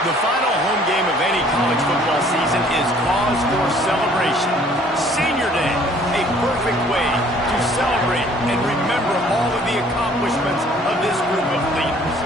The final home game of any college football season is cause for celebration. Senior Day, a perfect way to celebrate and remember all of the accomplishments of this group of leaders.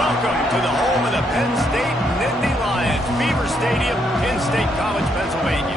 Welcome to the home of the Penn State Nittany Lions, Beaver Stadium in State College, Pennsylvania.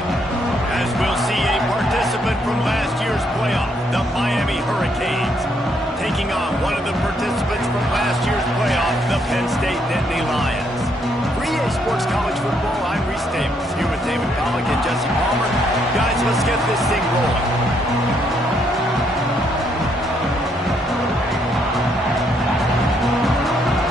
As we'll see a participant from last year's playoff, the Miami Hurricanes, taking on one of the participants from last year's playoff, the Penn State Nittany Lions. For EA Sports College Football, I'm Reese Davis, here with David Pollack and Jesse Palmer. Guys, let's get this thing rolling.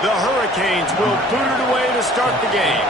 The Hurricanes will boot it away to start the game.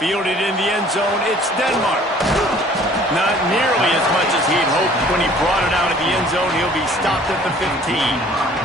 Fielded in the end zone, it's Denmark. Not nearly as much as he'd hoped when he brought it out of the end zone. He'll be stopped at the 15.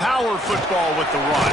Power football with the run.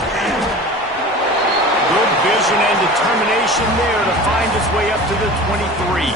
Good vision and determination there to find his way up to the 23.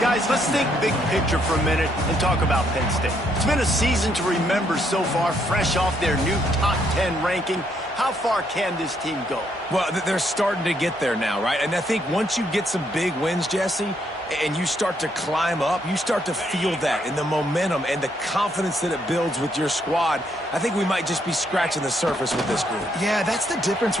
Guys, let's think big picture for a minute and talk about Penn State. It's been a season to remember so far, fresh off their new top 10 ranking. How far can this team go? Well, they're starting to get there now, right? And I think once you get some big wins, Jesse, and you start to climb up, you start to feel that and the momentum and the confidence that it builds with your squad. I think we might just be scratching the surface with this group. Yeah, that's the difference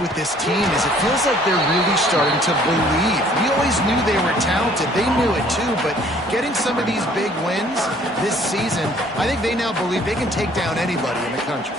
with this team is it feels like they're really starting to believe. We always knew they were talented. They knew it too, but getting some of these big wins this season, I think they now believe they can take down anybody in the country.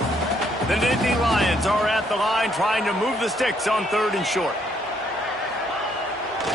The Nittany Lions are at the line trying to move the sticks on 3rd and short.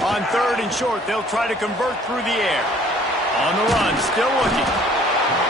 On 3rd and short, they'll try to convert through the air. On the run, still looking.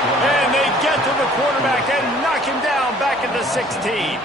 And they get to the quarterback and knock him down back at the 16.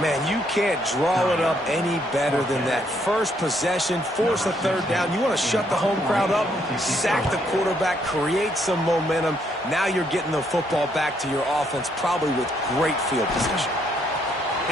Man, you can't draw it up any better than that. First possession, force a 3rd down. You want to shut the home crowd up, sack the quarterback, create some momentum. Now you're getting the football back to your offense, probably with great field position.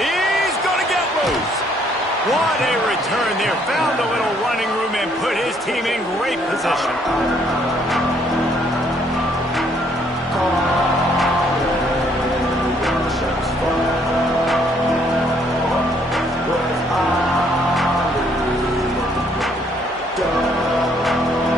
He's going to get loose. What a return there. Found a little running room and put his team in great position.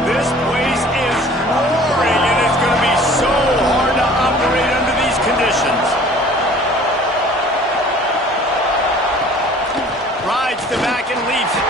This place is roaring, and it's going to be so hard to operate under these conditions. Rides the back and leaves it.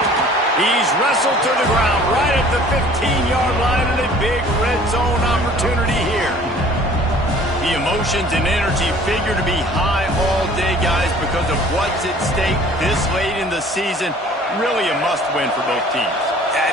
He's wrestled to the ground right at the 15-yard line and a big red zone opportunity here. The emotions and energy figure to be high all day, guys, because of what's at stake this late in the season. Really a must-win for both teams.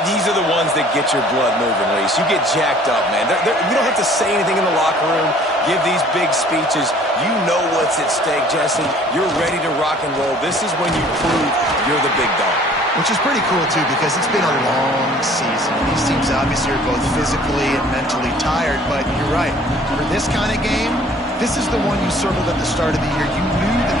These are the ones that get your blood moving, Reese. You get jacked up, man. You don't have to say anything in the locker room, give these big speeches. You know what's at stake, Jesse. You're ready to rock and roll. This is when you prove you're the big dog. Which is pretty cool, too, because it's been a long season. These teams obviously are both physically and mentally tired, but you're right. For this kind of game, this is the one you circled at the start of the year. You knew that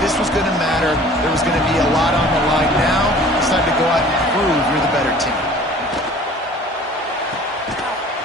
this was going to matter. There was going to be a lot on the line. Now it's time to go out and prove you're the better team.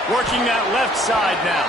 Working that left side now.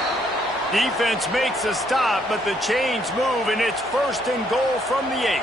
Defense makes a stop, but the chains move, and it's 1st and goal from the 8.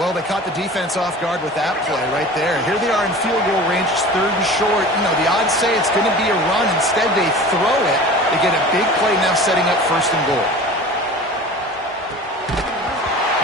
Well, they caught the defense off guard with that play right there. Here they are in field goal range. It's 3rd and short. You know, the odds say it's going to be a run. Instead, they throw it. They get a big play now setting up 1st and goal.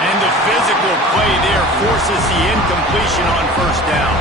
And the physical play there forces the incompletion on 1st down.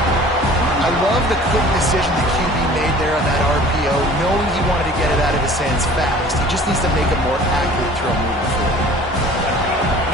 I love the quick decision the QB made there on that RPO, knowing he wanted to get it out of his hands fast. He just needs to make a more accurate throw moving forward.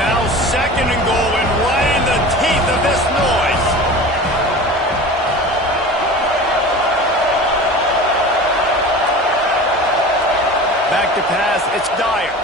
Now 2nd and goal, and right in the teeth of this noise. Back to pass, it's Dyer.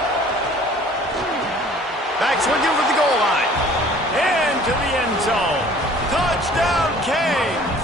Back swinging for the goal line. Into the end zone. Touchdown, Canes!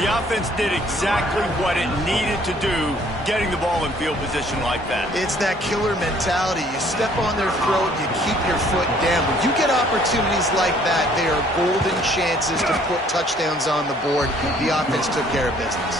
The offense did exactly what it needed to do, getting the ball in field position like that. It's that killer mentality. You step on their throat, you keep your foot down. When you get opportunities like that, they are golden chances to put touchdowns on the board. The offense took care of business.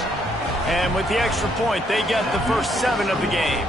And with the extra point, they get the first 7 of the game.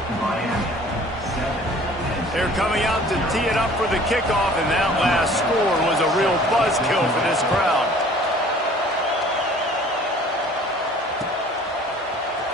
They're coming out to tee it up for the kickoff, and that last score was a real buzzkill for this crowd.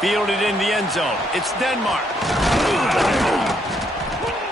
Fielded in the end zone. It's Denmark.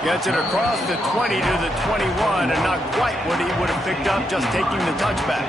Gets it across the 20 to the 21, and not quite what he would have picked up just taking the touchback.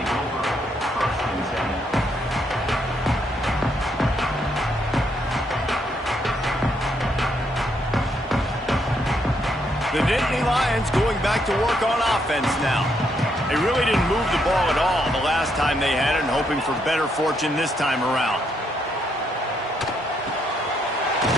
The Nittany Lions going back to work on offense now. They really didn't move the ball at all the last time they had it, and hoping for better fortune this time around.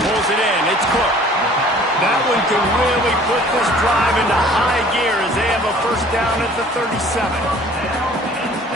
Pulls it in. It's Cook. That one can really put this drive into high gear as they have a first down at the 37.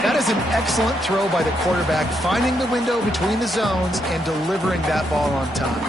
That is an excellent throw by the quarterback, finding the window between the zones and delivering that ball on time.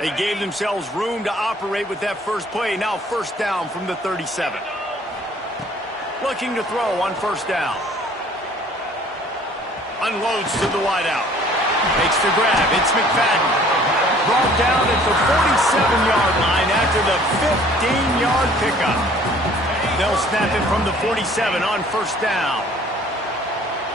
They gave themselves room to operate with that first play. Now first down from the 37. Looking to throw on first down. Unloads to the wideout. Makes the grab. It's McFadden. Brought down at the 47-yard line after the 15-yard pickup. They'll snap it from the 47 on first down.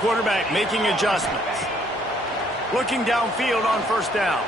Quarterback making adjustments. Looking downfield on first down.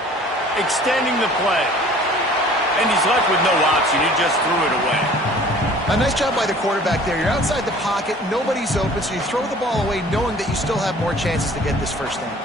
Extending the play. And he's left with no option. He just threw it away. A nice job by the quarterback there. You're outside the pocket. Nobody's open, so you throw the ball away knowing that you still have more chances to get this first down.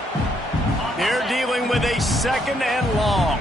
They're dealing with a 2nd and long.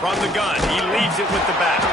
From the gun, he leaves it with the back.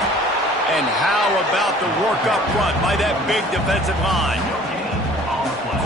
And how about the work up front by that big defensive line?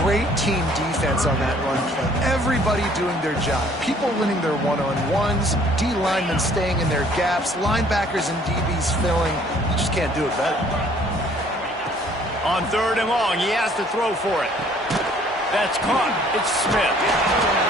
Great team defense on that run play. Everybody doing their job. People winning their one-on-ones, D linemen staying in their gaps, linebackers and DBs filling. You just can't do it better. On 3rd and long, he has to throw for it. That's caught. It's Smith.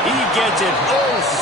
He gets it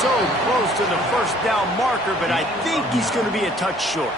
so close to the first down marker, but I think he's going to be a touch short.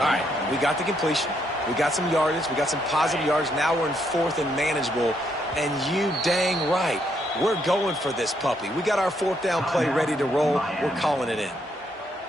All right, we got the completion. We got some yardage. We got some positive yards. Now we're in 4th and manageable. And you dang right. We're going for this puppy. We got our 4th down play ready to roll. We're calling it in.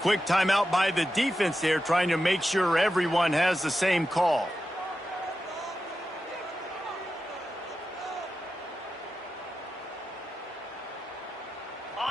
Quick timeout by the defense there, trying to make sure everyone has the same call.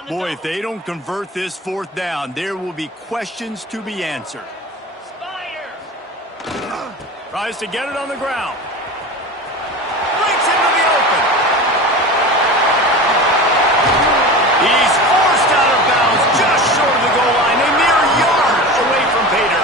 Boy, if they don't convert this 4th down, there will be questions to be answered. Tries to get it on the ground. Breaks into the open. He's forced out of bounds just short of the goal line. A mere yard away from Pater.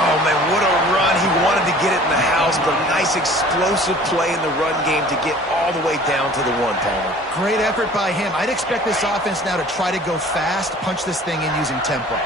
Oh, man, what a run. He wanted to get it in the house, but a nice explosive play in the run game to get all the way down to the 1, Palmer. Great effort by him. I'd expect this offense now to try to go fast, punch this thing in using tempo.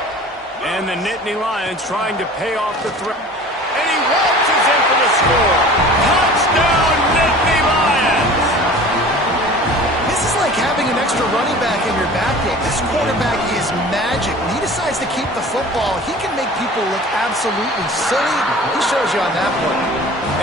And the Nittany Lions trying to pay off the threat. And he waltzes in for the score. Touchdown, Nittany Lions! This is like having an extra running back in your back end. This quarterback is magic. When he decides to keep the football, he can make people look absolutely silly. He shows you on that one.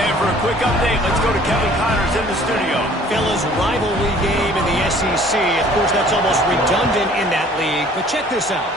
And for a quick update, let's go to Kevin Connors in the studio. Fellas, rivalry game in the SEC. Of course, that's almost redundant in that league. But check this out.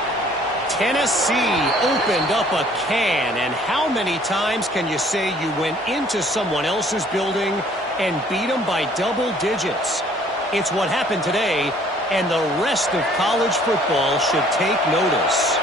Tennessee opened up a can, and how many times can you say you went into someone else's building and beat them by double digits? It's what happened today, and the rest of college football should take notice.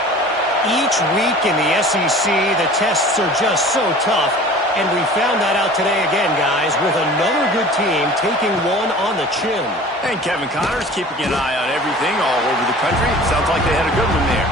Each week in the SEC, the tests are just so tough. And we found that out today again, guys, with another good team taking one on the chin. And Kevin Connors keeping an eye on everything all over the country. It sounds like they had a good one there.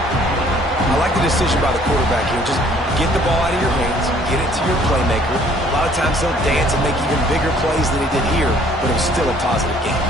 I like the decision by the quarterback here. Just get the ball out of your hands, get it to your playmaker. A lot of times he'll dance and make even bigger plays than he did here, but it was still a positive game.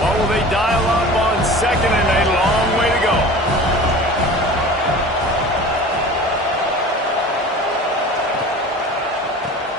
What will they dial up on second and a long way to go?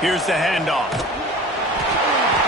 Here's the handoff.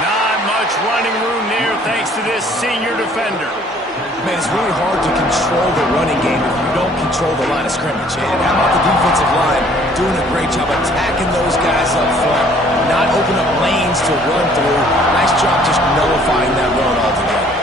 Not much running room there thanks to this senior defender. Man, it's really hard to control the running game if you don't control the line of scrimmage. And how about the defensive line doing a great job attacking those guys up front, not opening up lanes to run through. Nice job just nullifying that run altogether.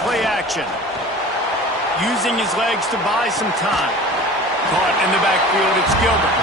Play action. Using his legs to buy some time. Caught in the backfield, it's Gilbert.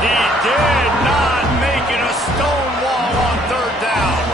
He did not make it a stone wall on third down.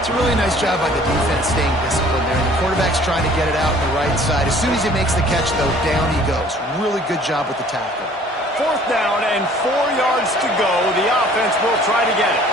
It's a really nice job by the defense staying disciplined there. The quarterback's trying to get it out on the right side. As soon as he makes the catch, though, down he goes. Really good job with the tackle. Fourth down and 4 yards to go. The offense will try to get it.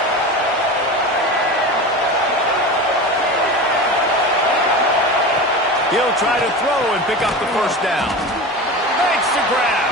He'll try to throw and pick up the first down. Makes the grab.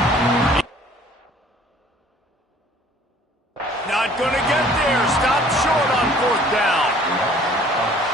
Not going to get there. Stopped short on fourth down.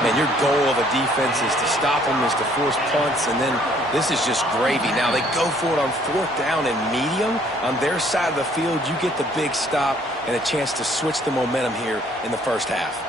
Man, your goal of a defense is to stop them, is to force punts, and then this is just gravy. Now they go for it on fourth down and medium. On their side of the field, you get the big stop and a chance to switch the momentum here in the first half.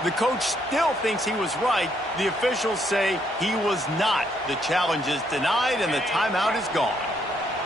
The coach still thinks he was right. The officials say he was not. The challenge is denied and the timeout is gone.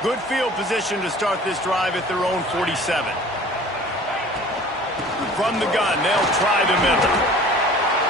Good field position to start this drive at their own 47. From the gun, they'll try the middle.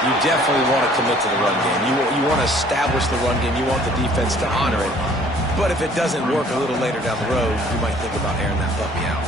You definitely want to commit to the run game. You want to establish the run game. You want the defense to honor it. But if it doesn't work a little later down the road, you might think about airing that puppy out.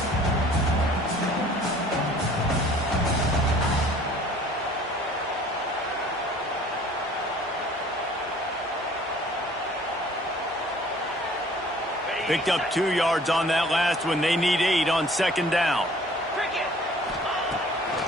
Picked up 2 yards on that last one. They need 8 on second down.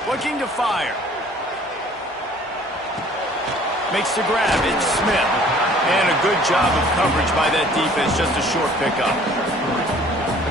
Looking to fire. Makes the grab. It's Smith. And a good job of coverage by that defense. Just a short pickup.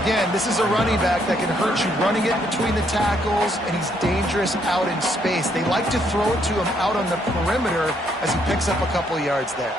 Again, this is a running back that can hurt you running it between the tackles, and he's dangerous out in space. They like to throw it to him out on the perimeter as he picks up a couple of yards there.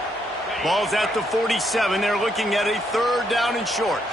Ball's at the 47. They're looking at a third down and short.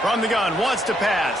From the gun, wants to pass.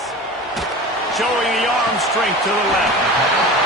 Showing the arm strength to the left.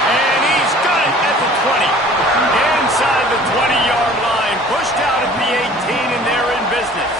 And he's got it at the 20. Inside the 20-yard line. Pushed out at the 18, and they're in business.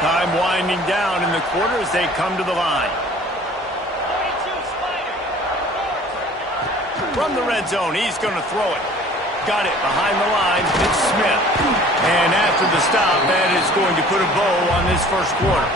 Time winding down in the quarter as they come to the line. From the red zone, he's going to throw it. Got it behind the line. It's Smith. And after the stop, that is going to put a bow on this first quarter.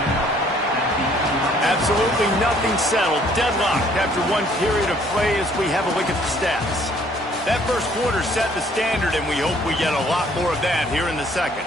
Absolutely nothing settled. Deadlocked after one period of play as we have a look at the stats. That first quarter set the standard, and we hope we get a lot more of that here in the second.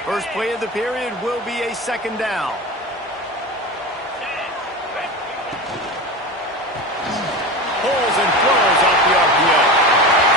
First play of the period will be a second down. Pulls and throws off the RPO.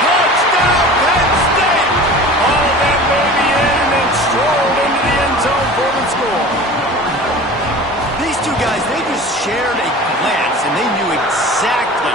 Touchdown, Penn State! All of that baby in and then strolled into the end zone for the score. These two guys, they just shared a glance, and they knew exactly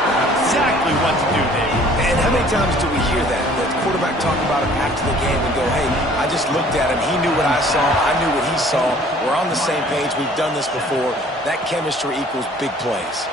what to do there. And how many times do we hear that? The quarterback talk about it after the game and go, hey, I just looked at him. He knew what I saw. I knew what he saw. We're on the same page. We've done this before. That chemistry equals big plays.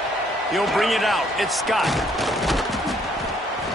He'll bring it out. It's Scott.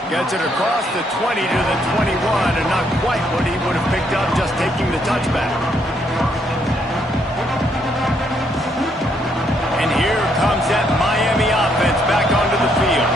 Gets it across the 20 to the 21, and not quite what he would have picked up just taking the touchback. And here comes that Miami offense back onto the field.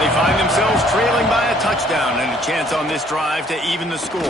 They find themselves trailing by a touchdown and a chance on this drive to even the score.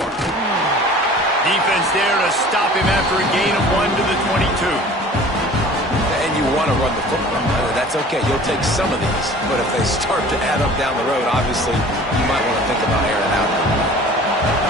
Defense there to stop him after a gain of 1 to the 22. And you want to run the football. That's okay. You'll take some of these. But if they start to add up down the road, obviously, you might want to think about airing it out.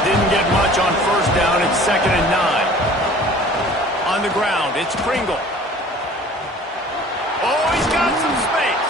Didn't get much on first down. It's 2nd and 9. On the ground, it's Pringle. Oh, he's got some space.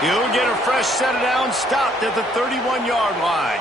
He'll get a fresh set of downs stopped at the 31-yard line.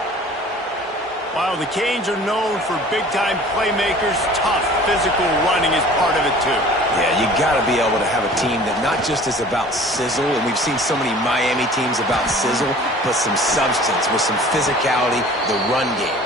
While the Canes are known for big-time playmakers, tough physical running is part of it, too. Yeah, you got to be able to have a team that not just is about sizzle, and we've seen so many Miami teams about sizzle, but some substance with some physicality, the run game.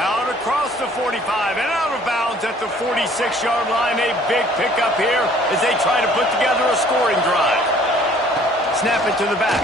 Out across the 45 and out of bounds at the 46-yard line. A big pickup here as they try to put together a scoring drive. Snap it to the back.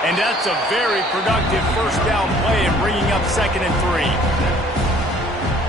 And that's a very productive first down play and bringing up 2nd and 3.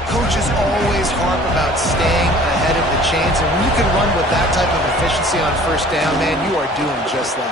Coaches always harp about staying ahead of the chains, and when you can run with that type of efficiency on first down, man, you are doing just that.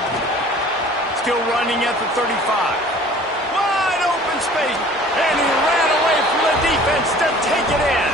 Still running at the 35. Wide open space, and he ran away from the defense to take it in.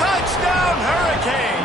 Touchdown, Hurricanes!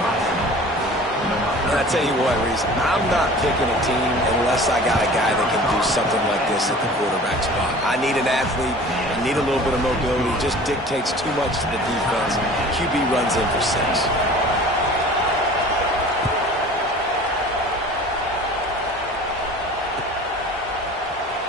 And I tell you what, Reese, I'm not picking a team unless I got a guy that can do something like this at the quarterback spot. I need an athlete. I need a little bit of mobility. It just dictates too much to the defense. QB runs in for 6.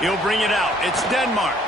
He'll bring it out. It's Denmark.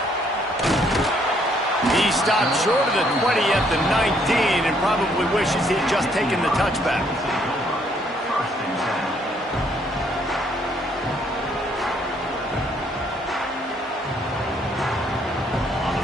He stopped short of the 20 at the 19 and probably wishes he'd just taken the touchback.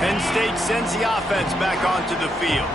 Penn State sends the offense back onto the field.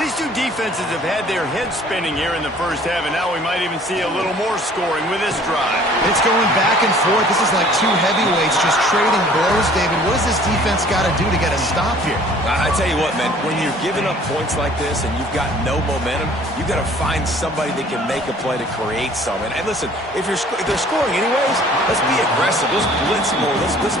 These two defenses have had their heads spinning here in the first half, and now we might even see a little more scoring with this drive. It's going back and forth. This is like two heavyweights just trading blows, David. What does this defense got to do to get a stop here? I tell you what, man, when you're giving up points like this and you've got no momentum, you've got to find somebody that can make a play to create some. And listen, if they're scoring anyways, let's be aggressive. Let's blitz more. Let's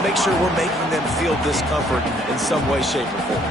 make sure we're making them feel discomfort in some way, shape, or form.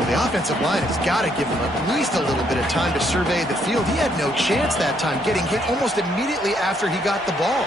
Well, the offensive line has got to give him at least a little bit of time to survey the field. He had no chance that time, getting hit almost immediately after he got the ball.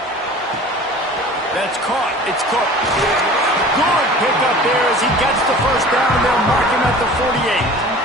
That's caught. It's Cook. Good pickup there as he gets the first down. They'll mark him at the 48.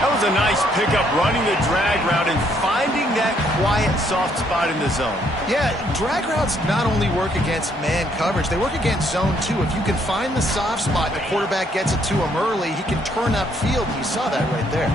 That was a nice pickup, running the drag route and finding that quiet, soft spot in the zone. Yeah, drag routes not only work against man coverage, they work against zone too. If you can find the soft spot and the quarterback gets it to him early, he can turn upfield, and you saw that right there.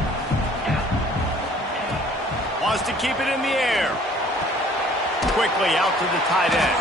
Wants to keep it in the air. Quickly out to the tight end.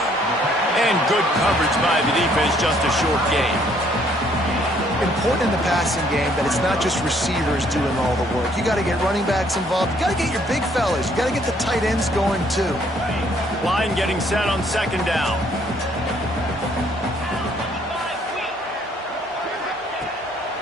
And good coverage by the defense, just a short gain. Important in the passing game that it's not just receivers doing all the work. You got to get running backs involved. You got to get your big fellas. You got to get the tight ends going too. Line getting set on 2nd down.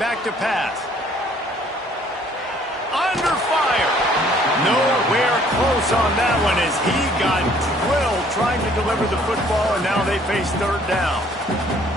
Back to pass. Under fire. Nowhere close on that one as he got drilled trying to deliver the football, and now they face 3rd down.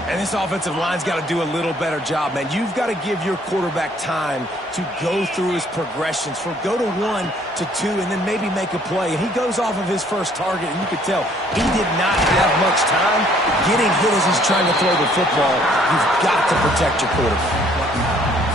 And this offensive line's got to do a little better job, man. You've got to give your quarterback time to go through his progressions, from go to 1 to 2, and then maybe make a play. And he goes off of his first target, and you could tell he did not have much time getting hit as he's trying to throw the football. You've got to protect your quarterback.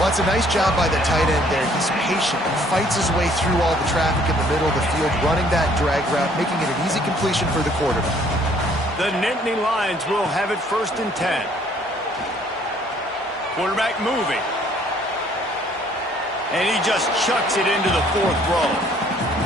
Well, it's a nice job by the tight end there. He's patient and fights his way through all the traffic in the middle of the field, running that drag route, making it an easy completion for the quarterback. The Nittany Lions will have it 1st and 10. Quarterback moving. And he just chucks it into the 4th row.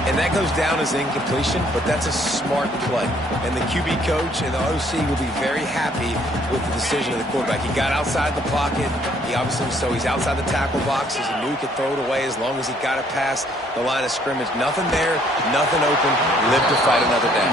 And that goes down as incompletion, but that's a smart play. And the QB coach and the OC will be very happy with the decision of the quarterback. He got outside the pocket. He's outside the tackle box. He knew he could throw it away as long as he got it past the line of scrimmage. Nothing there, nothing open. Live to fight another day.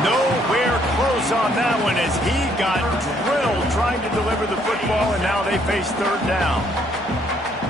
Nowhere close on that one as he got drilled trying to deliver the football, and now they face third down.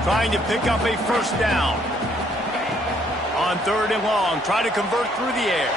Trying to pick up a first down. On third and long, try to convert through the air.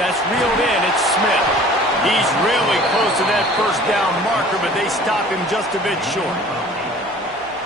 That's reeled in. It's Smith. He's really close to that first down marker, but they stop him just a bit short.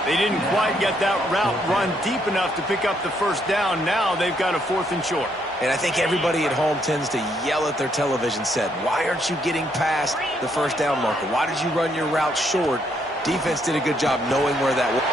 They didn't quite get that route run deep enough to pick up the first down. Now they've got a 4th and short. And I think everybody at home tends to yell at their television set, why aren't you getting past the first down marker? Why did you run your route short? Defense did a good job knowing where that was.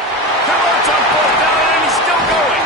Converts on 4th down, and he's still going.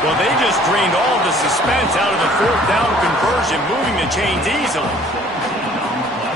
Well, they just drained all the suspense out of the 4th down conversion, moving the chains easily.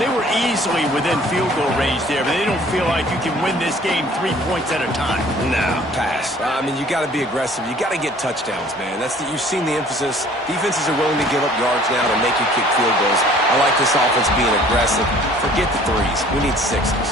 They were easily within field goal range there, but they don't feel like you can win this game 3 points at a time. No, pass. I mean, you got to be aggressive. You got to get touchdowns, man. You've seen the emphasis. Defenses are willing to give up yards now to make you kick field goals. I like this offense being aggressive. Forget the 3s. We need 6s.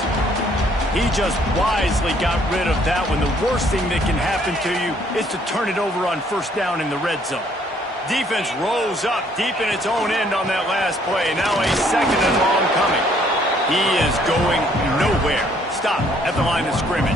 He just wisely got rid of that one. The worst thing that can happen to you is to turn it over on first down in the red zone. Defense rose up deep in its own end on that last play. Now a 2nd and long coming. He is going nowhere. Stop at the line of scrimmage.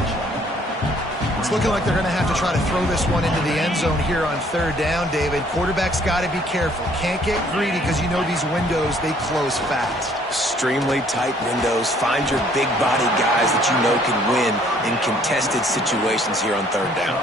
It's looking like they're going to have to try to throw this one into the end zone here on third down, David. Quarterback's got to be careful. Can't get greedy because you know these windows, they close fast. Extremely tight windows. Find your big body guys that you know can win in contested situations here on third down.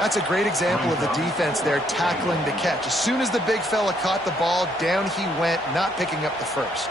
That's a great example of the defense there tackling the catch. As soon as the big fella caught the ball, down he went, not picking up the first.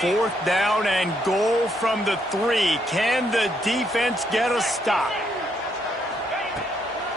Fourth down and goal from the 3. Can the defense get a stop?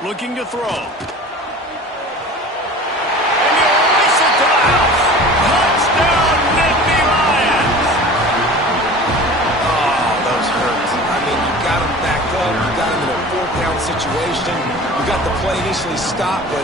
Looking to throw. And he'll race it to the house. Touchdown, Nittany Lions. Oh, those hurt. I mean, you got him backed up. You got him in a 4th down situation. You got the play initially stopped, but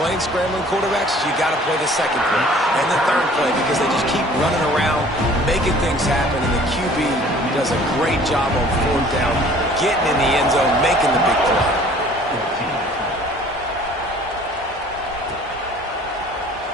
playing scrambling quarterbacks, you got to play the 2nd play and the 3rd play because they just keep running around, making things happen, and the QB does a great job on 4th down, getting in the end zone, making the big play.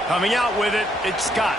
Coming out with it, it's Scott.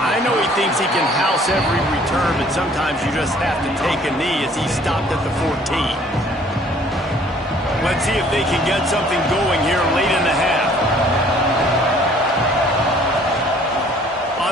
I know he thinks he can house every return, but sometimes you just have to take a knee as he stopped at the 14. Let's see if they can get something going here late in the half.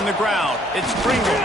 On the ground, it's Pringle.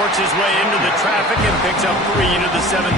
Works his way into the traffic and picks up 3 into the 17.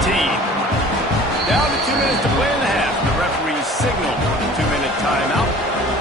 Down to 2 minutes to play in the half. The referee signaled the 2-minute timeout.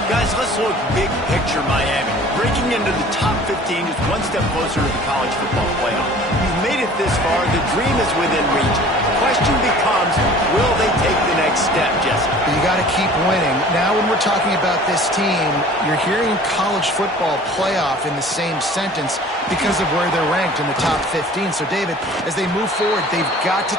Guys, let's look big picture Miami. Breaking into the top 15 is one step closer to the college football playoff. You've made it this far. The dream is within reach. The question becomes, will they take the next step, Jesse? You got to keep winning. Now when we're talking about this team, you're hearing college football playoff in the same sentence because of where they're ranked in the top 15. So, David, as they move forward, they've got to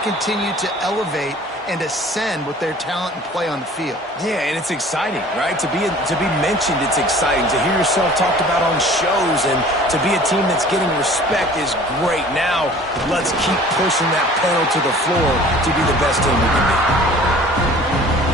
continue to elevate and ascend with their talent and play on the field. Yeah, and it's exciting, right? To be mentioned, it's exciting. To hear yourself talked about on shows and to be a team that's getting respect is great. Now, let's keep pushing that pedal to the floor to be the best team we can be.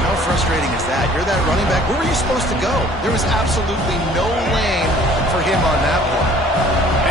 How frustrating is that? You're that running back. Where were you supposed to go? There was absolutely no lane for him on that one.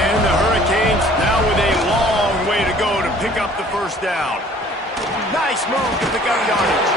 And the Hurricanes now with a long way to go to pick up the first down. Nice move to pick up yardage.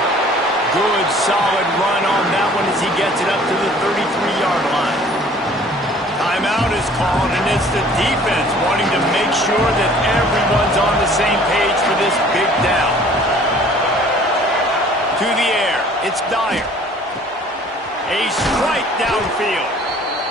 Good, solid run on that one as he gets it up to the 33-yard line. Timeout is called, and it's the defense wanting to make sure that everyone's on the same page for this big down. To the air, it's Dyer. A strike downfield.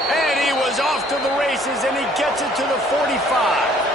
And he was off to the races, and he gets it to the 45.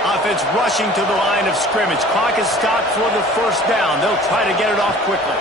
Offense rushing to the line of scrimmage. Clock is stopped for the first down. They'll try to get it off quickly.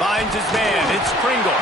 Finds his man. It's Pringle.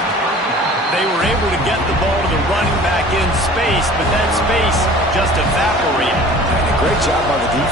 They were able to get the ball to the running back in space, but that space just evaporated. And a great job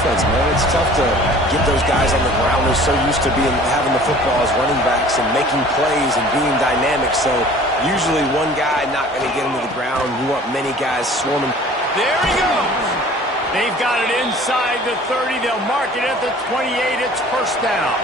defense, man. It's tough to get those guys on the ground. They're so used to having the football as running backs and making plays and being dynamic. So usually one guy not going to get into the ground. You want many guys swarming. There he goes. They've got it inside the 30. They'll mark it at the 28. It's first down.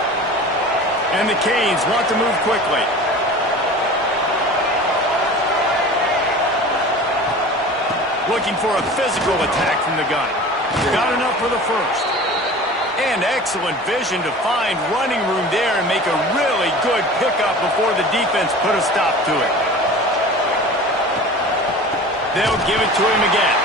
And the Canes want to move quickly. Looking for a physical attack from the gun. Got enough for the first. And excellent vision to find running room there and make a really good pickup before the defense put a stop to it. They'll give it to him again.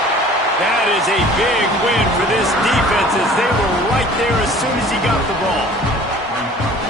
That is a big win for this defense as they were right there as soon as he got the ball.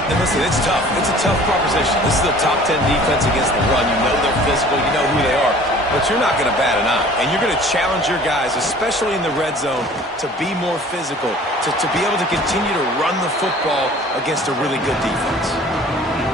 And listen, it's tough. It's a tough proposition. This is a top 10 defense against the run. You know they're physical. You know who they are. But you're not going to bat an eye. And you're going to challenge your guys, especially in the red zone, to be more physical, to be able to continue to run the football against a really good defense.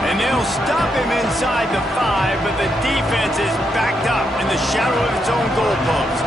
And they'll stop him inside the 5, but the defense is backed up in the shadow of its own goalpost.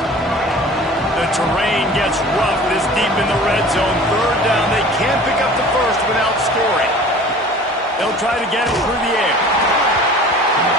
The terrain gets rough this deep in the red zone. Third down, they can't pick up the first without scoring. They'll try to get it through the air.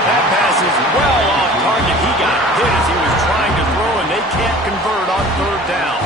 That pass is well off target. He got hit as he was trying to throw, and they can't convert on third down.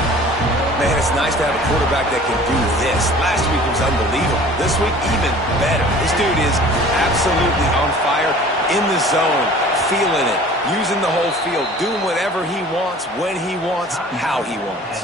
Man, it's nice to have a quarterback that can do this. Last week was unbelievable. This week, even better. This dude is absolutely on fire, in the zone, feeling it, using the whole field, doing whatever he wants, when he wants, how he wants.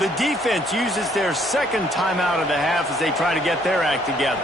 The defense uses their second timeout of the half as they try to get their act together.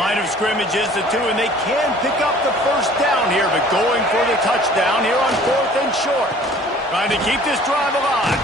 Line of scrimmage is the 2, and they can pick up the first down here, but going for the touchdown here on 4th and short. Trying to keep this drive alive.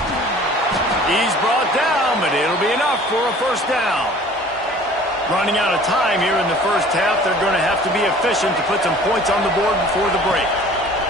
He's brought down, but it'll be enough for a first down. Running out of time here in the first half. They're going to have to be efficient to put some points on the board before the break.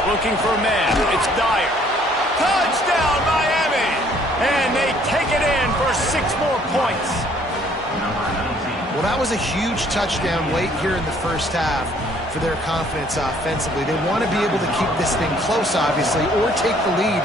Looking for a man. It's Dyer. Touchdown, Miami! And they take it in for 6 more points. Well, that was a huge touchdown late here in the first half for their confidence offensively. They want to be able to keep this thing close, obviously, or take the lead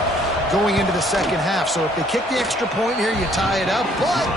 going into the second half. So if they kick the extra point here, you tie it up. But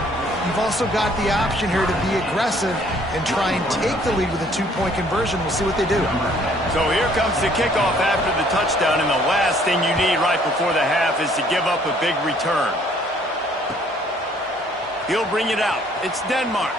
you've also got the option here to be aggressive and try and take the lead with a 2-point conversion. We'll see what they do. So here comes the kickoff after the touchdown, and the last thing you need right before the half is to give up a big return. He'll bring it out. It's Denmark.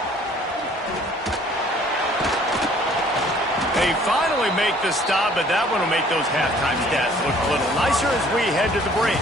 They finally make the stop, but that one will make those halftime stats look a little nicer as we head to the break.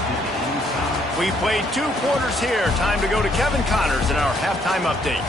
We played 2 quarters here. Time to go to Kevin Connors in our halftime update.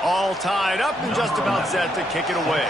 All tied up and just about set to kick it away.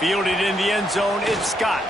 Fielded in the end zone, it's Scott.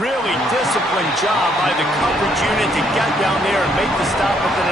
Really disciplined job by the coverage unit to get down there and make the stop at the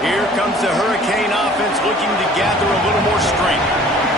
19. Here comes the Hurricane offense looking to gather a little more strength.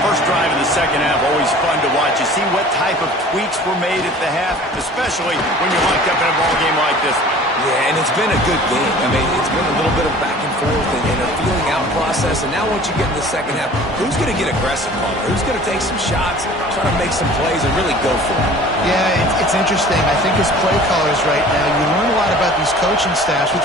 First drive of the second half, always fun to watch. You see what type of tweaks were made at the half, especially when you're locked up in a ball game like this one. Yeah, and it's been a good game. I mean, it's been a little bit of back and forth and a feeling out process. And now once you get in the second half, who's going to get aggressive, Paul? Who's going to take some shots, try to make some plays, and really go for it? Yeah, it's interesting. I think as play callers right now, you learn a lot about these coaching staffs with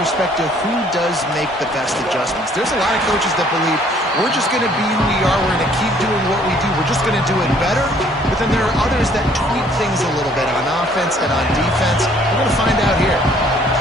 respect to who does make the best adjustments. There's a lot of coaches that believe we're just going to be who we are. We're going to keep doing what we do. We're just going to do it better. But then there are others that tweak things a little bit on offense and on defense. We're going to find out here.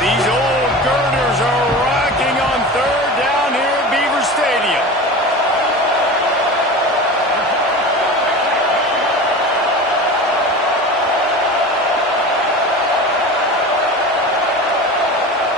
These old girders are rocking on third down here at Beaver Stadium.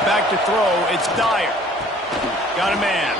Back to throw, it's Dyer. Got a man.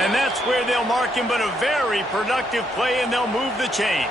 And that's where they'll mark him, but a very productive play, and they'll move the chains.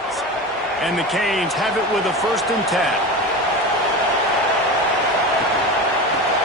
And the Canes have it with a 1st and 10.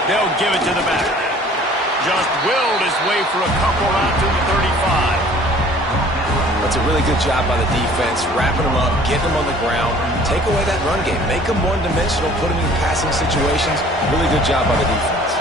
They'll give it to the back. just willed his way for a couple out to the 35. That's a really good job by the defense, wrapping them up, getting them on the ground, take away that run game, make them one-dimensional, put them in passing situations. Really good job by the defense.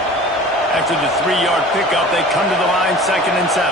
After the 3-yard pickup, they come to the line, 2nd and 7.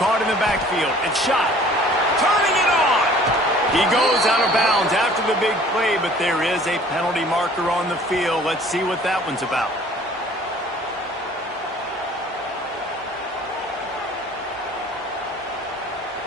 Caught in the backfield. It's shot. Turning it on. He goes out of bounds after the big play, but there is a penalty marker on the field. Let's see what that one's about.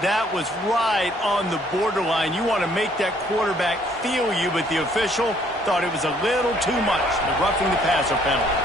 That was right on the borderline. You want to make that quarterback feel you, but the official thought it was a little too much, the roughing the passer penalty.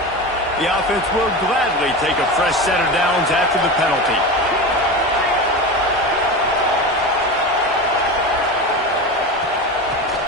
The offense will gladly take a fresh set of downs after the penalty.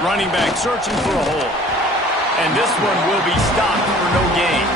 Running back searching for a hole. And this one will be stopped for no gain.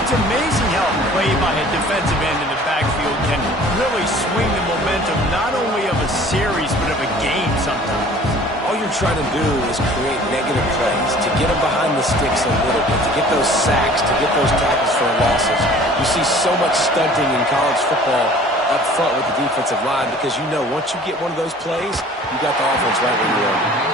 It's amazing how a play by a defensive end in the backfield can really swing the momentum not only of a series but of a game sometimes. All you're trying to do is create negative plays, to get them behind the sticks a little bit, to get those sacks, to get those tackles for losses. You see so much stunting in college football up front with the defensive line because you know once you get one of those plays, you got the offense right where you want.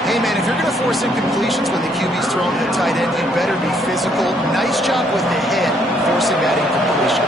Hey, man, if you're going to force incompletions when the QB's throwing to the tight end, you better be physical. Nice job with the hit, forcing that incompletion.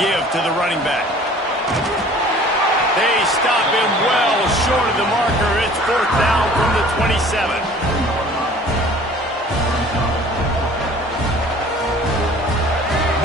Give to the running back. They stop him well short of the marker. It's 4th down from the 27.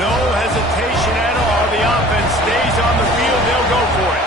No hesitation at all. The offense stays on the field. They'll go for it.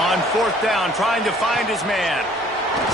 On 4th down, trying to find his man.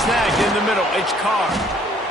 Snagged in the middle. It's Carr.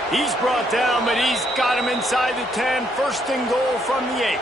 He's brought down, but he's got him inside the 10. 1st and goal from the 8.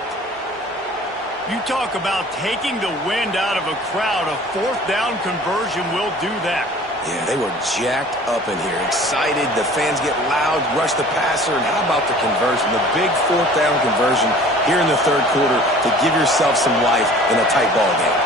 You talk about taking the wind out of a crowd. A 4th down conversion will do that. Yeah, they were jacked up in here, excited. The fans get loud, rush the passer, and how about the conversion? The big 4th down conversion here in the 3rd quarter to give yourself some life in a tight ball game.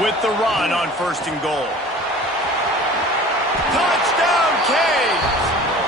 With the run on 1st and goal. Touchdown, Canes!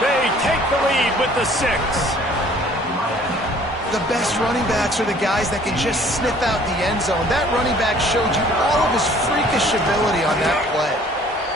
They take the lead with the 6. The best running backs are the guys that can just sniff out the end zone. That running back showed you all of his freakish ability on that play.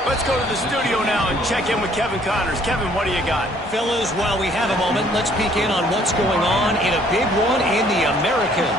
Let's go to the studio now and check in with Kevin Connors. Kevin, what do you got? Fellas, while we have a moment, let's peek in on what's going on in a big one in the American.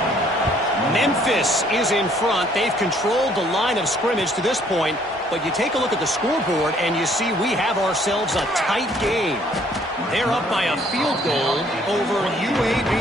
Memphis is in front. They've controlled the line of scrimmage to this point, but you take a look at the scoreboard and you see we have ourselves a tight game. They're up by a field goal over UAB.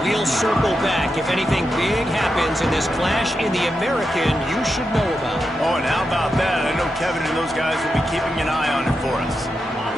We'll circle back. If anything big happens in this clash in the American, you should know about it. Oh, and how about that? I know Kevin and those guys will be keeping an eye on it for us.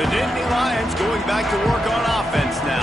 The Nittany Lions going back to work on offense now.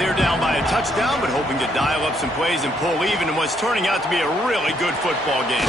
They're down by a touchdown, but hoping to dial up some plays and pull even in what's turning out to be a really good football game.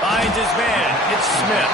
Finds his man. It's Smith.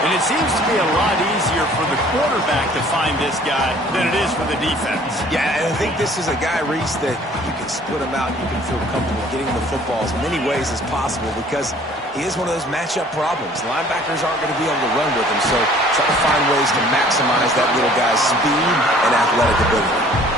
And it seems to be a lot easier for the quarterback to find this guy than it is for the defense. Yeah, and I think this is a guy, Reese, that you can split him out. You can feel comfortable getting him the football as many ways as possible because he is one of those matchup problems. Linebackers aren't going to be able to run with him, so try to find ways to maximize that little guy's speed and athletic ability.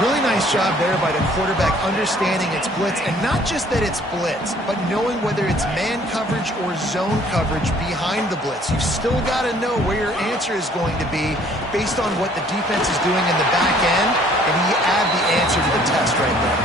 Really nice job there by the quarterback understanding it's blitz, and not just that it's blitz, but knowing whether it's man coverage or zone coverage behind the blitz. You've still got to know where your answer is going to be based on what the defense is doing in the back end, and you add the answer to the test right there.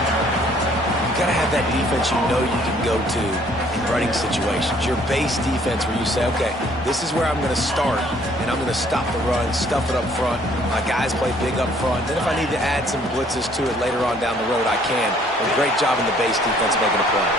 You've got to have that defense you know you can go to in running situations. Your base defense where you say, okay, this is where I'm going to start, and I'm going to stop the run, stuff it up front. My guys play big up front. Then if I need to add some blitzes to it later on down the road, I can. But great job in the base defense making a play.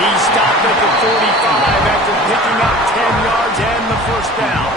He stopped at the 45 after picking up 10 yards and the 1st down.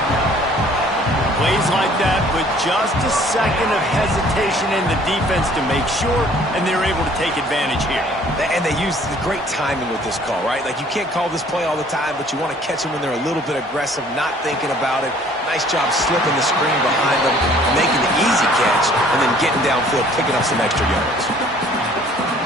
Plays like that with just a second of hesitation in the defense to make sure, and they're able to take advantage here. And they use the great timing with this call, right? Like, you can't call this play all the time, but you want to catch them when they're a little bit aggressive, not thinking about it. Nice job slipping the screen behind them, making the easy catch, and then getting downfield, picking up some extra yards.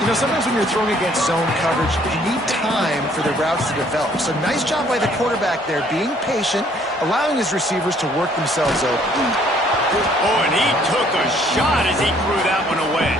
You know, sometimes when you're throwing against zone coverage, you need time for the routes to develop. So nice job by the quarterback there, being patient, allowing his receivers to work themselves open. Oh, and he took a shot as he threw that one away.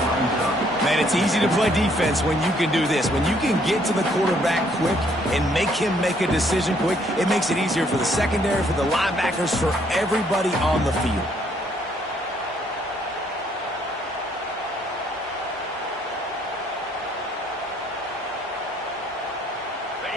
Man, it's easy to play defense when you can do this. When you can get to the quarterback quick and make him make a decision quick, it makes it easier for the secondary, for the linebackers, for everybody on the field.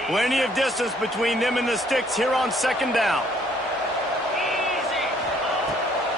Plenty of distance between them and the sticks here on second down.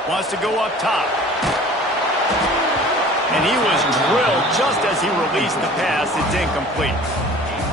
Wants to go up top. And he was drilled just as he released the pass. It's incomplete.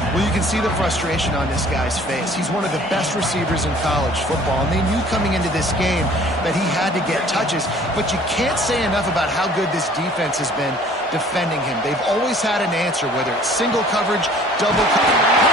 Well, you can see the frustration on this guy's face. He's one of the best receivers in college football, and they knew coming into this game that he had to get touches, but you can't say enough about how good this defense has been defending him. They've always had an answer, whether it's single coverage, double coverage.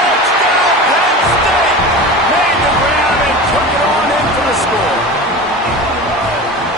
State made the grab and took it on in for the score.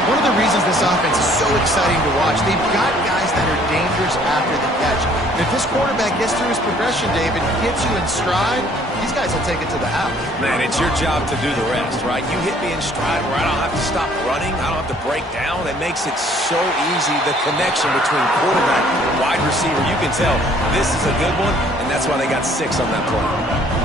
One of the reasons this offense is so exciting to watch, they've got guys that are dangerous after the catch. And if this quarterback gets through his progression, David, gets you in stride, these guys will take it to the house. Man, it's your job to do the rest, right? You hit me in stride where I don't have to stop running. I don't have to break down. It makes it so easy, the connection between quarterback and wide receiver. You can tell this is a good one, and that's why they got 6 on that play.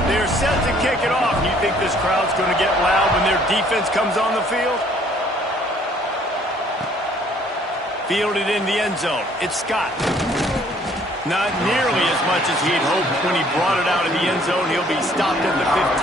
They're set to kick it off. You think this crowd's going to get loud when their defense comes on the field? Fielded in the end zone. It's Scott. Not nearly as much as he had hoped when he brought it out of the end zone. He'll be stopped at the 15.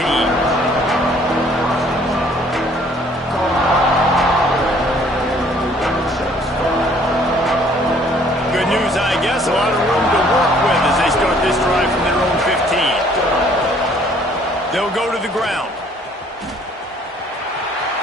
Good news, I guess. A lot of room to work with as they start this drive from their own 15. They'll go to the ground.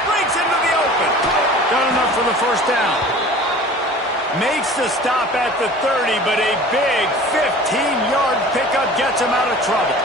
Breaks into the open. Got enough for the first down. Makes the stop at the 30, but a big 15-yard pickup gets him out of trouble.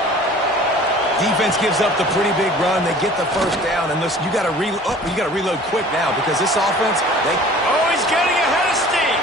Defense gives up the pretty big run. They get the first down, and listen, you got to reload quick now because this offense, Oh, he's getting ahead of steam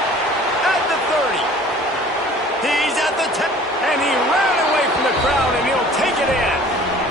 at the 30. He's at the 10, and he ran away from the crowd, and he'll take it in.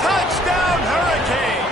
Touchdown, Hurricane.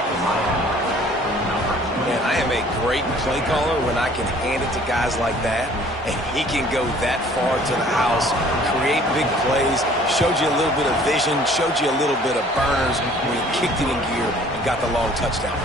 Man, I am a great play caller when I can hand it to guys like that, and he can go that far to the house, create big plays, showed you a little bit of vision, showed you a little bit of burners when he kicked it in gear and got the long touchdown.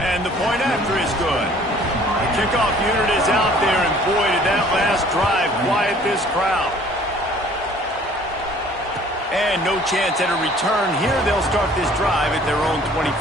And the point after is good. The kickoff unit is out there, and boy, did that last drive quiet this crowd. And no chance at a return here. They'll start this drive at their own 25.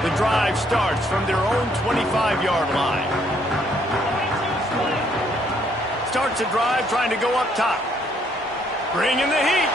The drive starts from their own 25-yard line. Starts a drive trying to go up top. Bringing the heat.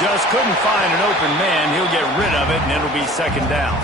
Just couldn't find an open man. He'll get rid of it, and it'll be second down.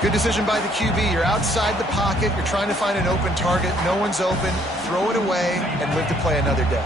Good decision by the QB. You're outside the pocket. You're trying to find an open target. No one's open. Throw it away and live to play another day.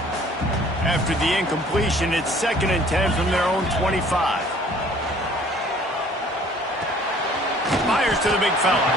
After the incompletion, it's 2nd and 10 from their own 25. Fires to the big fella.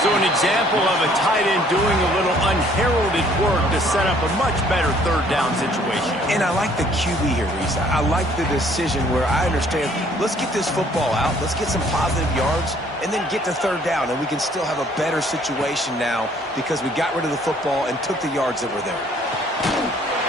So an example of a tight end doing a little unheralded work to set up a much better third down situation. And I like the QB here, Reese. I like the decision where I understand, let's get this football out, let's get some positive yards, and then get to third down, and we can still have a better situation now because we got rid of the football and took the yards that were there.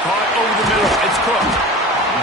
Caught over the middle. It's Cook.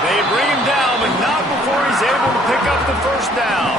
They bring him down, but not before he's able to pick up the first down.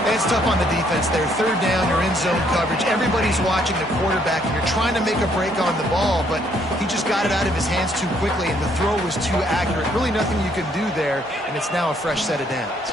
It's tough on the defense there. Third down, you're in zone coverage. Everybody's watching the quarterback, and you're trying to make a break on the ball, but he just got it out of his hands too quickly, and the throw was too accurate. Really nothing you can do there, and it's now a fresh set of downs.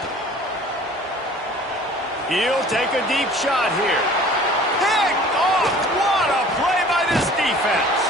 He'll take a deep shot here. Picked off! What a play by this defense!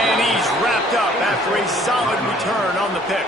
And he's wrapped up after a solid return on the pick.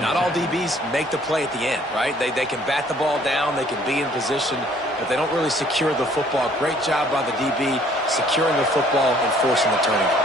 Not all DBs make the play at the end, right? They can bat the ball down, they can be in position, but they don't really secure the football. Great job by the DB securing the football and forcing the turnover.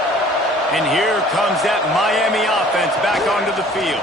And here comes that Miami offense back onto the field.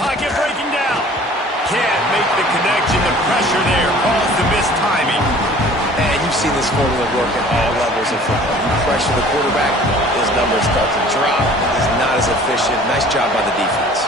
Pocket breaking down. Can't make the connection. The pressure there caused the missed timing. And you've seen this formula work at all levels of football. You pressure the quarterback, his numbers start to drop. He's not as efficient. Nice job by the defense.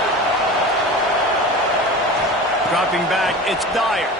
Dropping back, it's Dyer.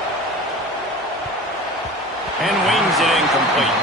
And wings it incomplete.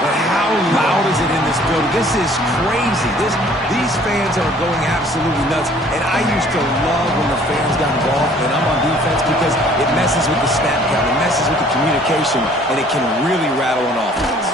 But how loud is it in this building? This is crazy. These fans are going absolutely nuts. And I used to love when the fans got involved, and I'm on defense, because it messes with the snap count, it messes with the communication, and it can really rattle an offense.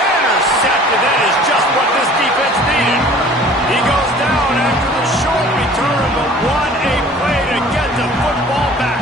Intercepted. That is just what this defense needed. He goes down after the short return, but what a play to get the football back.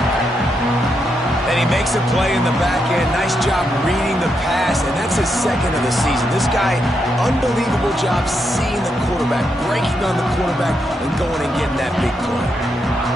And he makes a play in the back end. Nice job reading the pass, and that's his second of the season. This guy, unbelievable job seeing the quarterback, breaking on the quarterback, and going and getting that big play.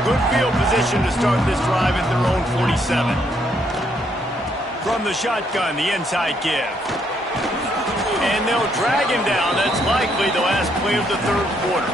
Good field position to start this drive at their own 47. From the shotgun, the inside give. And they'll drag him down. That's likely the last play of the third quarter.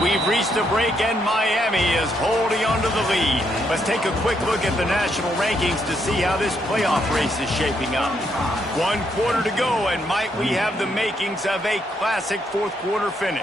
We've reached the break, and Miami is holding on to the lead. Let's take a quick look at the national rankings to see how this playoff race is shaping up. 1 quarter to go, and might we have the makings of a classic fourth quarter finish.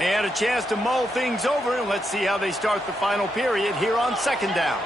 They had a chance to mull things over, and let's see how they start the final period here on second down.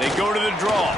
They go to the draw.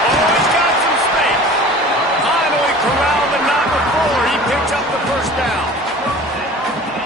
Oh, he's got some space. Finally corralled, but not before. He picks up the first down.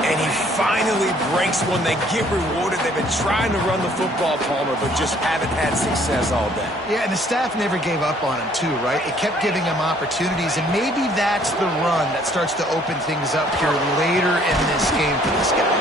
And he finally breaks one. They get rewarded. They've been trying to run the football, Palmer, but just haven't had success all day. Yeah, and the staff never gave up on him, too, right? It kept giving him opportunities, and maybe that's the run that starts to open things up here later in this game for this guy.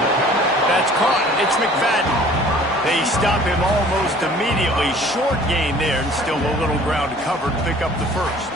That's caught. It's McFadden. They stop him almost immediately. Short gain there, and still a little ground to cover to pick up the first.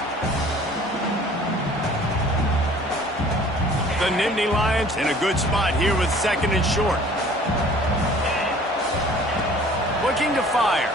The Nittany Lions in a good spot here with second and short. Looking to fire.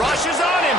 Rushes on him.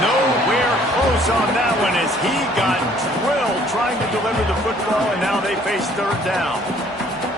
Nowhere close on that one as he got drilled trying to deliver the football, and now they face third down.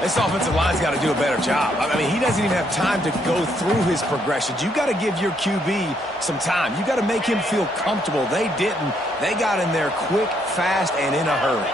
This offensive line's got to do a better job. I mean, he doesn't even have time to go through his progressions. You got to give your QB some time. You got to make him feel comfortable. They didn't. They got in there quick, fast, and in a hurry.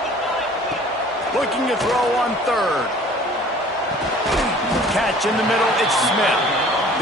Looking to throw on third. Catch in the middle, it's Smith.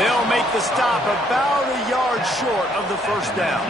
They'll make the stop about a yard short of the first down.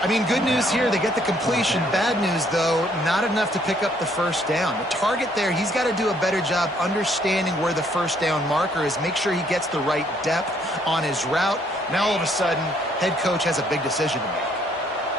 I mean, good news here, they get the completion. Bad news, though, not enough to pick up the first down. The target there, he's got to do a better job understanding where the first down marker is, make sure he gets the right depth on his route. Now, all of a sudden, head coach has a big decision to make.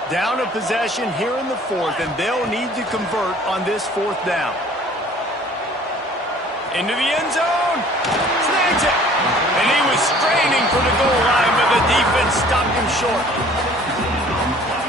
Down a possession here in the fourth, and they'll need to convert on this fourth down. Into the end zone. Snags it. And he was straining for the goal line, but the defense stopped him short.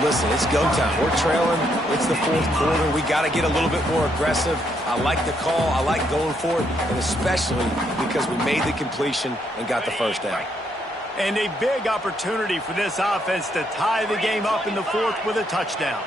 Listen, it's go time. We're trailing. It's the fourth quarter. We got to get a little bit more aggressive. I like the call. I like going for it, and especially because we made the completion and got the first down. And a big opportunity for this offense to tie the game up in the fourth with a touchdown.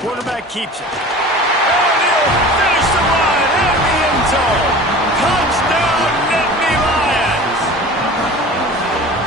Quarterback keeps it. And he'll finish the line at the end zone. Touchdown, Nittany Lions.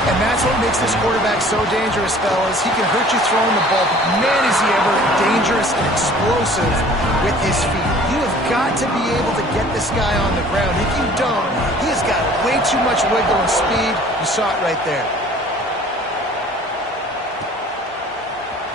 And that's what makes this quarterback so dangerous, fellas. He can hurt you throwing the ball, but man, is he ever dangerous and explosive with his feet. You have got to be able to get this guy on the ground. If you don't, he has got way too much wiggle and speed. You saw it right there.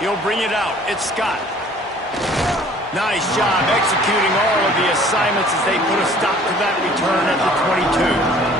He'll bring it out. It's Scott. Nice job executing all of the assignments as they put a stop to that return at the 22.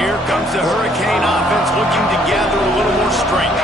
Here comes the Hurricane offense looking to gather a little more strength.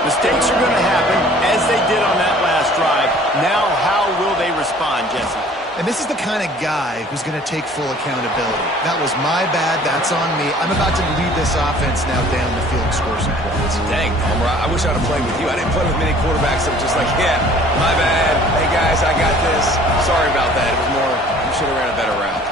Mistakes are going to happen, as they did on that last drive. Now, how will they respond, Jesse? And this is the kind of guy who's going to take full accountability. That was my bad. That's on me. I'm about to lead this offense now down the field and score some points. Dang, Palmer, I wish I'd have played with you. I didn't play with many quarterbacks that were just like, yeah, my bad. Hey, guys, I got this. Sorry about that. It was more, you should have ran a better route.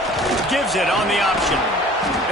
Gives it on the option.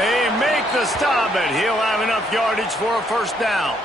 They make the stop, and he'll have enough yardage for a first down.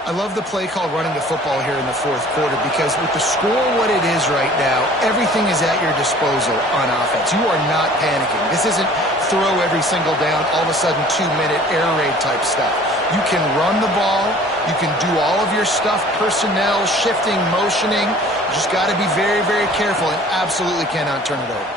I love the play call running the football here in the fourth quarter because with the score what it is right now, everything is at your disposal on offense. You are not panicking. This isn't throw every single down, all of a sudden 2-minute air raid type stuff. You can run the ball. You can do all of your stuff, personnel, shifting, motioning. You just got to be very, very careful and absolutely cannot turn it over.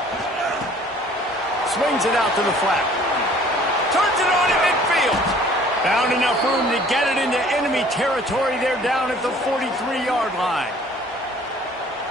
Swings it out to the flat. Turns it on in midfield. Found enough room to get it into enemy territory. They're down at the 43-yard line.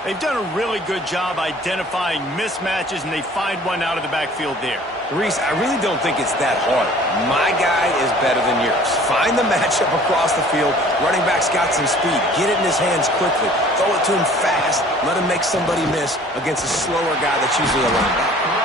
They've done a really good job identifying mismatches, and they find one out of the backfield there. Reese, I really don't think it's that hard. My guy is better than yours. Find the matchup across the field. Running back's got some speed. Get it in his hands quickly. Throw it to him fast. Let him make somebody miss against a slower guy that's usually a linebacker.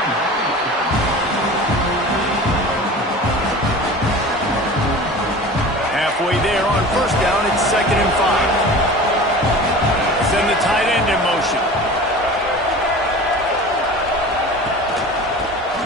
Halfway there on first down, it's 2nd and 5. Send the tight end in motion.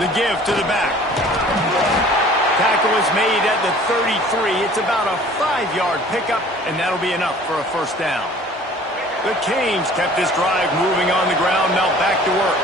The give to the back. Tackle is made at the 33. It's about a 5-yard pickup, and that'll be enough for a first down. The Canes kept this drive moving on the ground. Now back to work.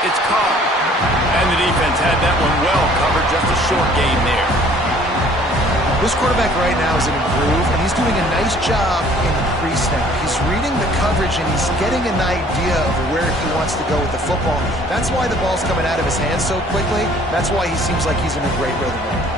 It's Carr. And the defense had that one well covered. Just a short gain there. This quarterback right now is in a groove, and he's doing a nice job in the pre-snap. He's reading the coverage, and he's getting an idea of where he wants to go with the football. That's why the ball's coming out of his hands so quickly. That's why he seems like he's in a great rhythm right now.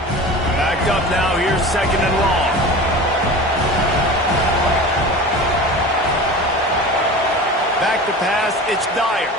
Backed up now. Here's 2nd and long. Back to pass. It's Dyer.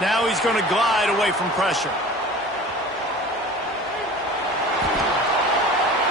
Now he's going to glide away from pressure.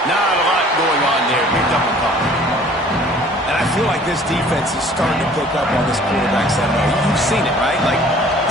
Not a lot going on there. Picked up a couple. And I feel like this defense is starting to pick up on this quarterback's MO. You've seen it, right? Like,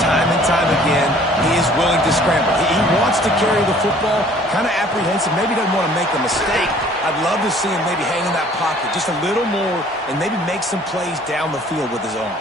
time and time again, he is willing to scramble. He wants to carry the football, kind of apprehensive, maybe doesn't want to make a mistake. I'd love to see him maybe hang in that pocket just a little more and maybe make some plays down the field with his arm.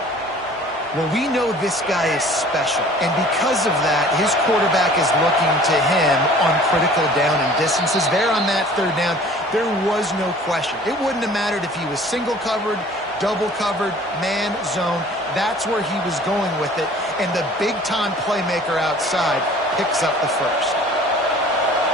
Well, we know this guy is special, and because of that, his quarterback is looking to him on critical down and distances. There on that 3rd down, there was no question. It wouldn't have mattered if he was single covered, double covered, man, zone. That's where he was going with it, and the big-time playmaker outside picks up the first.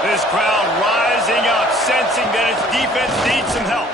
This crowd rising up, sensing that its defense needs some help.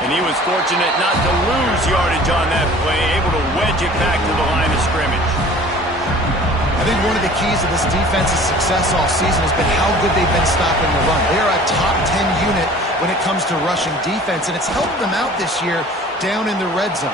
And he was fortunate not to lose yardage on that play, able to wedge it back to the line of scrimmage. I think one of the keys to this defense's success all season has been how good they've been stopping the run. They are a top 10 unit when it comes to rushing defense, and it's helped them out this year down in the red zone.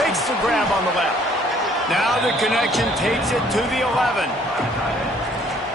Takes the grab on the left. Now the connection takes it to the 11.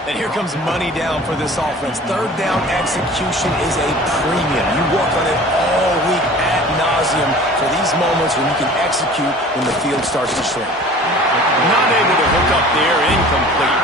And here comes money down for this offense. 3rd down execution is a premium. You work on it all week ad nauseum for these moments when you can execute when the field starts to shrink. Not able to hook up there, incomplete.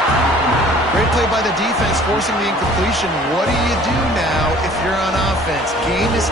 Great play by the defense, forcing the incompletion. What do you do now if you're on offense? Game is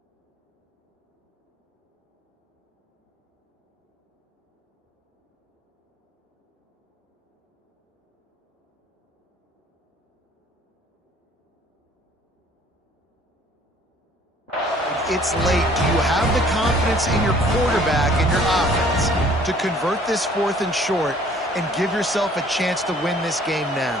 it's late. Do you have the confidence in your quarterback and your offense to convert this 4th and short and give yourself a chance to win this game now?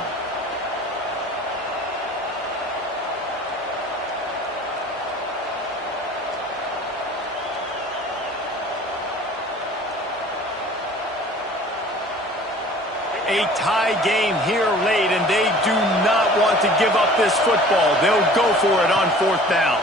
A tie game here late, and they do not want to give up this football. They'll go for it on 4th down.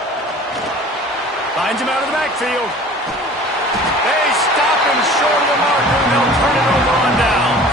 Finds him out of the backfield. They stop him short of the marker, and they'll turn it over on downs.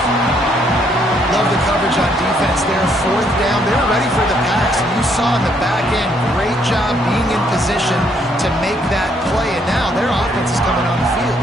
Love the coverage on defense there. 4th down, they're ready for the pass. You saw in the back end, great job being in position to make that play, and now their offense is coming on the field.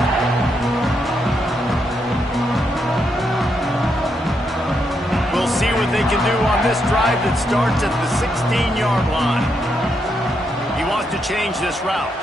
We'll see what they can do on this drive that starts at the 16-yard line. He wants to change this route.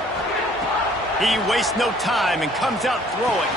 He wastes no time and comes out throwing.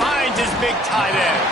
Finds his big tight end.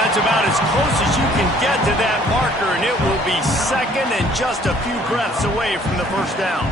That's about as close as you can get to that marker, and it will be second and just a few breaths away from the 1st down.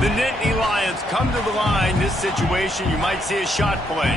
The Nittany Lions come to the line. This situation, you might see a shot play.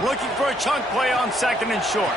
Looking for a chunk play on 2nd and short.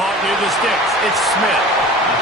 Caught near the sticks. It's Smith.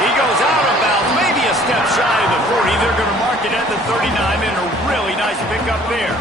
He goes out of bounds, maybe a step shy of the 40. They're going to mark it at the 39, and a really nice pickup there.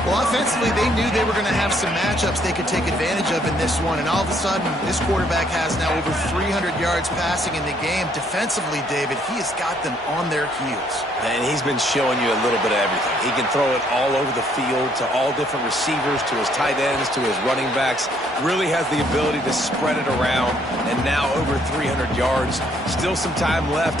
Well, offensively, they knew they were going to have some matchups they could take advantage of in this one, and all of a sudden, this quarterback has now over 300 yards passing in the game. Defensively, David, he has got them on their heels. And he's been showing you a little bit of everything. He can throw it all over the field to all different receivers, to his tight ends, to his running backs. Really has the ability to spread it around, and now over 300 yards. Still some time left,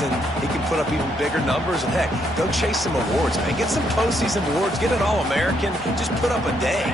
and he can put up even bigger numbers. And heck, go chase some awards, man. Get some postseason awards. Get an All-American. Just put up a day.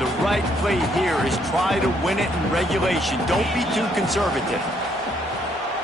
The right play here is try to win it in regulation. Don't be too conservative.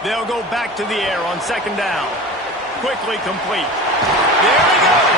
They'll go back to the air on 2nd down. Quickly complete. There he goes.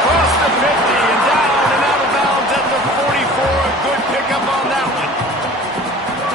Across the 50 and down and out of bounds at the 44. A good pickup on that one.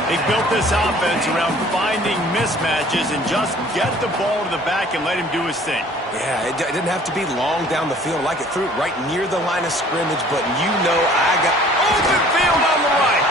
They built this offense around finding mismatches and just get the ball to the back and let him do his thing. Yeah, it didn't have to be long down the field. Like it threw it right near the line of scrimmage, but you know I got open field on the right.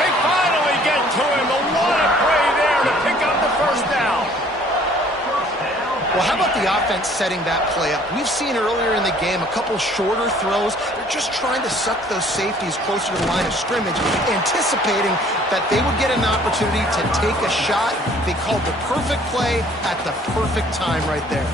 They finally get to him. A lot of play there to pick up the 1st down. Well, how about the offense setting that play up? We've seen earlier in the game a couple shorter throws. They're just trying to suck those safeties closer to the line of scrimmage, anticipating that they would get an opportunity to take a shot. They called the perfect play at the perfect time right there.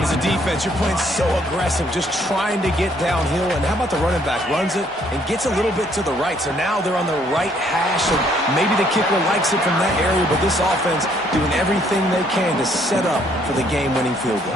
As a defense, you're playing so aggressive, just trying to get downhill. And how about the running back? Runs it and gets a little bit to the right. So now they're on the right hash, and maybe the kicker likes it from that area. But this offense doing everything they can to set up for the game-winning field goal.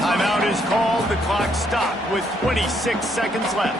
Timeout is called. The clock stopped with 26 seconds left.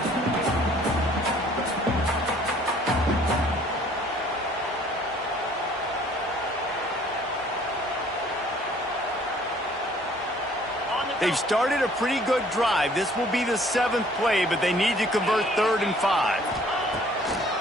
They've started a pretty good drive. This will be the 7th play, but they need to convert 3rd and 5.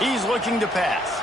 He's looking to pass.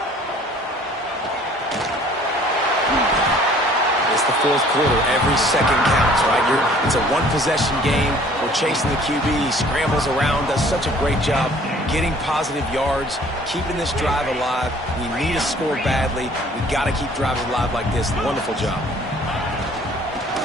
It's the 4th quarter. Every second counts, right? It's a one-possession game. We're chasing the QB. He scrambles around, does such a great job getting positive yards, keeping this drive alive. We need to score badly. We've got to keep drives alive like this. Wonderful job.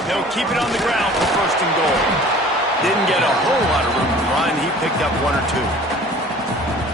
They'll keep it on the ground for 1st and goal. Didn't get a whole lot of room to run. He picked up 1 or 2.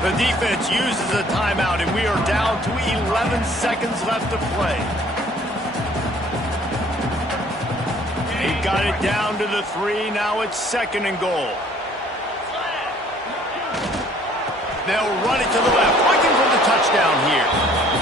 The defense uses a timeout, and we are down to 11 seconds left to play. They've got it down to the 3. Now it's 2nd and goal. They'll run it to the left, looking for the touchdown here.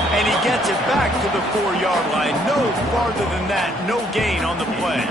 And he gets it back to the 4-yard line. No farther than that. No gain on the play.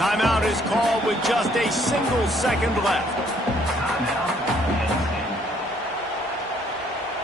Timeout is called with just a single second left.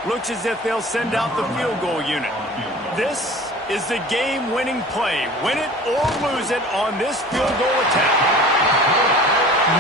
Looks as if they'll send out the field goal unit. This is the game-winning play. Win it or lose it on this field goal attempt.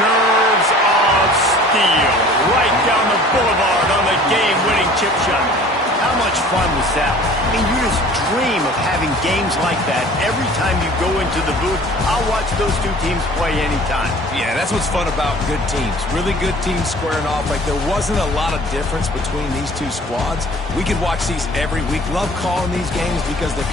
Nerves of steel. Right down the boulevard on the game-winning chip shot. How much fun was that? I mean, you just dream of having games like that every time you go into the booth. I'll watch those two teams play anytime. Yeah, that's what's fun about good teams. Really good teams squaring off. Like, there wasn't a lot of difference between these two squads. We could watch these every week. Love calling these games because they're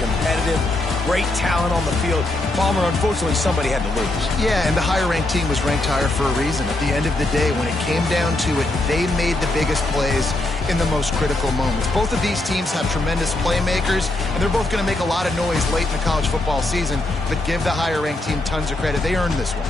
competitive. great talent on the field. Palmer, unfortunately, somebody had to lose. Yeah, and the higher-ranked team was ranked higher for a reason. At the end of the day, when it came down to it, they made the biggest plays in the most critical moments. Both of these teams have tremendous playmakers, and they're both going to make a lot of noise late in the college football season, but give the higher-ranked team tons of credit. They earned this one.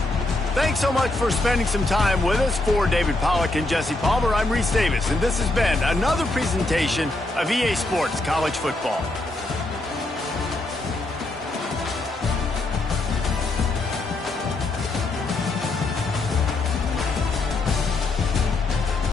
Thanks so much for spending some time with us. For David Pollack and Jesse Palmer, I'm Reese Davis, and this has been another presentation of EA Sports College Football.